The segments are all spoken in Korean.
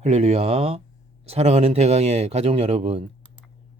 할렐루야. 사랑하는 대강의 가족 여러분,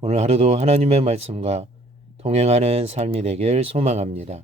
오늘 하루도 하나님의 말씀과 동행하는 삶이 되길 소망합니다.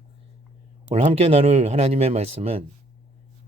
오늘 함께 나눌 하나님의 말씀은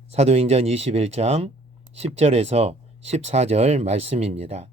사도행전 21장 10절에서 14절 말씀입니다.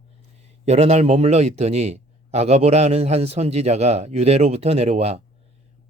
여러 날 머물러 있더니 아가보라 하는 한 선지자가 유대로부터 내려와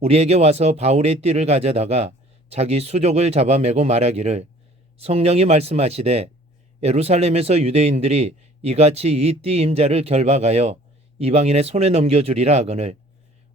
우리에게 와서 바울의 띠를 가져다가 자기 수족을 잡아매고 말하기를, 성령이 말씀하시되 예루살렘에서 유대인들이 이같이 이 띠 임자를 결박하여 이방인의 손에 넘겨주리라 하거늘,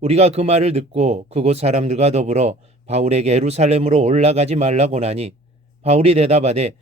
우리가 그 말을 듣고 그곳 사람들과 더불어 바울에게 예루살렘으로 올라가지 말라고 하니, 바울이 대답하되,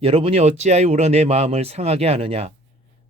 여러분이 어찌하여 울어 내 마음을 상하게 하느냐?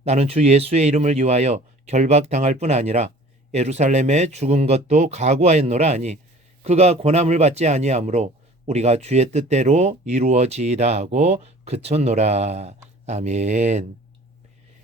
나는 주 예수의 이름을 위하여 결박당할 뿐 아니라 예루살렘에 죽은 것도 각오하였노라 하니, 그가 고난을 받지 아니하므로 우리가 주의 뜻대로 이루어지이다 하고 그쳤노라. 아멘.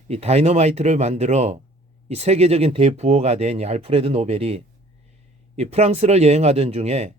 이 다이너마이트를 만들어 이 세계적인 대부호가 된 이 알프레드 노벨이 이 프랑스를 여행하던 중에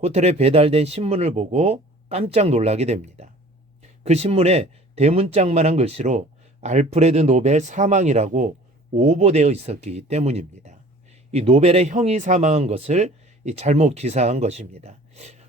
호텔에 배달된 신문을 보고 깜짝 놀라게 됩니다. 그 신문에 대문짝만한 글씨로 알프레드 노벨 사망이라고 오보되어 있었기 때문입니다. 이 노벨의 형이 사망한 것을 잘못 기사한 것입니다.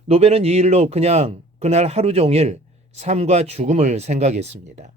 노벨은 이 일로 그냥 그날 하루 종일 삶과 죽음을 생각했습니다.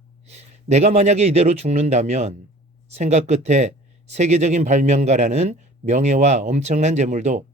내가 만약에 이대로 죽는다면 생각 끝에 세계적인 발명가라는 명예와 엄청난 재물도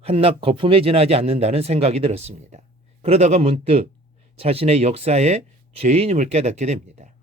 한낱 거품에 지나지 않는다는 생각이 들었습니다. 그러다가 문득 자신의 역사의 죄인임을 깨닫게 됩니다.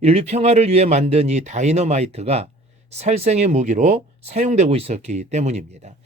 인류 평화를 위해 만든 이 다이너마이트가 살생의 무기로 사용되고 있었기 때문입니다.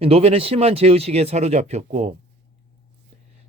노벨은 심한 죄의식에 사로잡혔고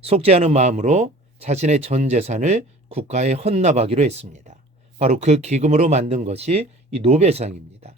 속지 않은 마음으로 자신의 전 재산을 국가에 헌납하기로 했습니다. 바로 그 기금으로 만든 것이 이 노벨상입니다.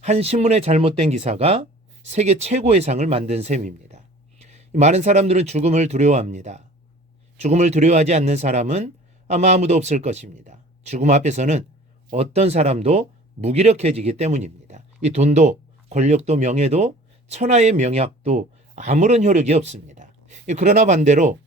한 신문의 잘못된 기사가 세계 최고의 상을 만든 셈입니다. 많은 사람들은 죽음을 두려워합니다. 죽음을 두려워하지 않는 사람은 아마 아무도 없을 것입니다. 죽음 앞에서는 어떤 사람도 무기력해지기 때문입니다. 이 돈도 권력도 명예도 천하의 명약도 아무런 효력이 없습니다. 그러나 반대로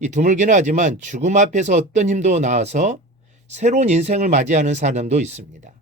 이 드물기는 하지만 죽음 앞에서 어떤 힘도 나와서 새로운 인생을 맞이하는 사람도 있습니다.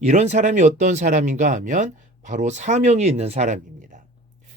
이런 사람이 어떤 사람인가 하면 바로 사명이 있는 사람입니다.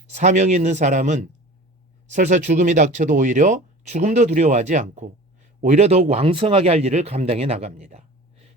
사명이 있는 사람은 설사 죽음이 닥쳐도 오히려 죽음도 두려워하지 않고 오히려 더욱 왕성하게 할 일을 감당해 나갑니다.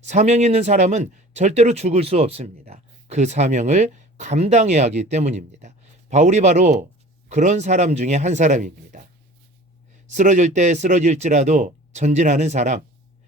사명이 있는 사람은 절대로 죽을 수 없습니다. 그 사명을 감당해야 하기 때문입니다. 바울이 바로 그런 사람 중에 한 사람입니다. 쓰러질 때 쓰러질지라도 전진하는 사람,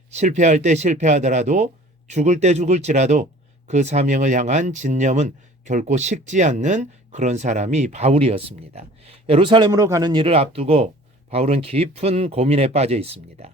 실패할 때 실패하더라도 죽을 때 죽을지라도 그 사명을 향한 진념은 결코 식지 않는 그런 사람이 바울이었습니다. 예루살렘으로 가는 일을 앞두고 바울은 깊은 고민에 빠져 있습니다.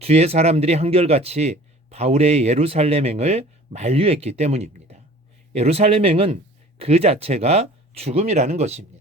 주의 사람들이 한결같이 바울의 예루살렘행을 만류했기 때문입니다. 예루살렘행은 그 자체가 죽음이라는 것입니다.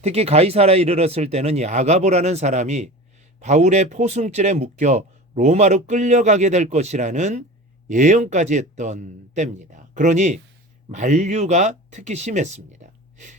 특히 가이사라에 이르렀을 때는 이 아가보라는 사람이 바울의 포승줄에 묶여 로마로 끌려가게 될 것이라는 예언까지 했던 때입니다. 그러니 만류가 특히 심했습니다.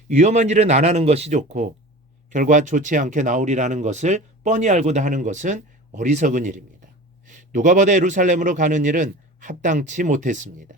위험한 일은 안 하는 것이 좋고 결과 좋지 않게 나오리라는 것을 뻔히 알고도 하는 것은 어리석은 일입니다. 누가 봐도 예루살렘으로 가는 일은 합당치 못했습니다.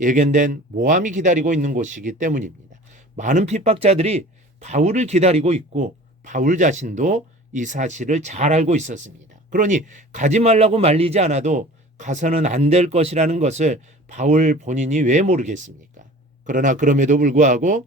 예견된 모함이 기다리고 있는 곳이기 때문입니다. 많은 핍박자들이 바울을 기다리고 있고 바울 자신도 이 사실을 잘 알고 있었습니다. 그러니 가지 말라고 말리지 않아도 가서는 안 될 것이라는 것을 바울 본인이 왜 모르겠습니까? 그러나 그럼에도 불구하고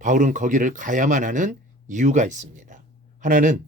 바울은 거기를 가야만 하는 이유가 있습니다. 하나는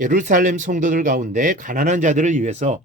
예루살렘 성도들 가운데 가난한 자들을 위해서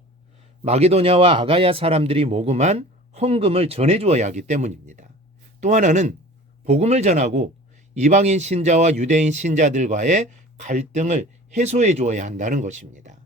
마게도냐와 아가야 사람들이 모금한 헌금을 전해주어야 하기 때문입니다. 또 하나는 복음을 전하고 이방인 신자와 유대인 신자들과의 갈등을 해소해 주어야 한다는 것입니다.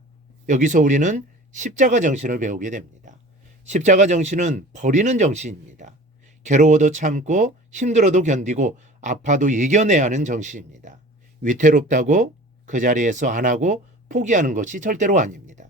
여기서 우리는 십자가 정신을 배우게 됩니다. 십자가 정신은 버리는 정신입니다. 괴로워도 참고 힘들어도 견디고 아파도 이겨내야 하는 정신입니다. 위태롭다고 그 자리에서 안 하고 포기하는 것이 절대로 아닙니다.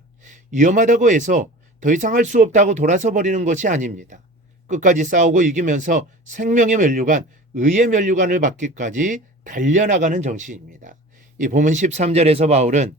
위험하다고 해서 더 이상 할 수 없다고 돌아서 버리는 것이 아닙니다. 끝까지 싸우고 이기면서 생명의 면류관, 의의 면류관을 받기까지 달려나가는 정신입니다. 이 본문 13절에서 바울은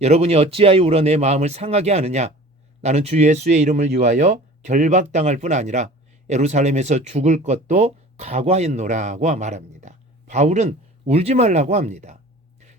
여러분이 어찌하여 울어 내 마음을 상하게 하느냐? 나는 주 예수의 이름을 위하여 결박당할 뿐 아니라 예루살렘에서 죽을 것도 각오하였노라고 말합니다. 바울은 울지 말라고 합니다.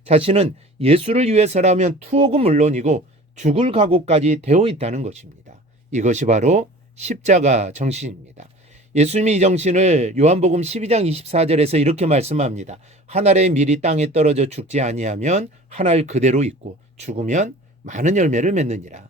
자신은 예수를 위해서라면 투옥은 물론이고 죽을 각오까지 되어 있다는 것입니다. 이것이 바로 십자가 정신입니다. 예수님이 이 정신을 요한복음 12장 24절에서 이렇게 말씀합니다. 한 알의 밀이 땅에 떨어져 죽지 아니하면 한 알 그대로 있고 죽으면 많은 열매를 맺느니라.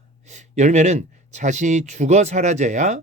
열매는 자신이 죽어 사라져야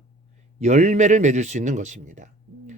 열매를 맺을 수 있는 것입니다.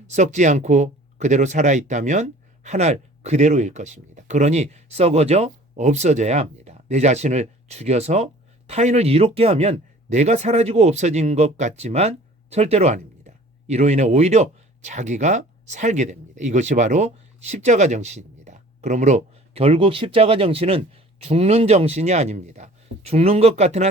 썩지 않고 그대로 살아있다면 한 알 그대로일 것입니다. 그러니 썩어져 없어져야 합니다. 내 자신을 죽여서 타인을 이롭게 하면 내가 사라지고 없어진 것 같지만 절대로 아닙니다. 이로 인해 오히려 자기가 살게 됩니다. 이것이 바로 십자가 정신입니다. 그러므로 결국 십자가 정신은 죽는 정신이 아닙니다. 죽는 것 같으나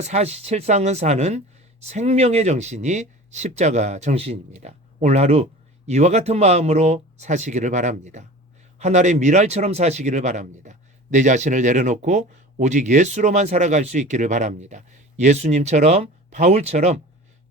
실상은 사는 생명의 정신이 십자가 정신입니다. 오늘 하루 이와 같은 마음으로 사시기를 바랍니다. 하늘의 미랄처럼 사시기를 바랍니다. 내 자신을 내려놓고 오직 예수로만 살아갈 수 있기를 바랍니다. 예수님처럼 바울처럼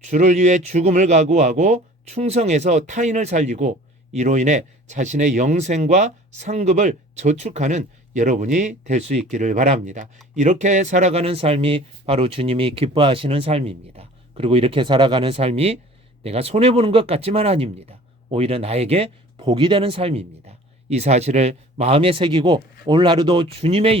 주를 위해 죽음을 각오하고 충성해서 타인을 살리고 이로 인해 자신의 영생과 상급을 저축하는 여러분이 될 수 있기를 바랍니다. 이렇게 살아가는 삶이 바로 주님이 기뻐하시는 삶입니다. 그리고 이렇게 살아가는 삶이 내가 손해보는 것 같지만 아닙니다. 오히려 나에게 복이 되는 삶입니다. 이 사실을 마음에 새기고 오늘 하루도 주님의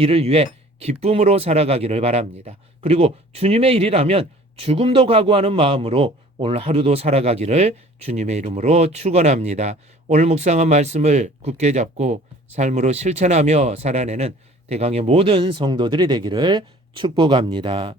일을 위해 기쁨으로 살아가기를 바랍니다. 그리고 주님의 일이라면 죽음도 각오하는 마음으로 오늘 하루도 살아가기를 주님의 이름으로 축원합니다. 오늘 묵상한 말씀을 굳게 잡고 삶으로 실천하며 살아내는 대강의 모든 성도들이 되기를 축복합니다.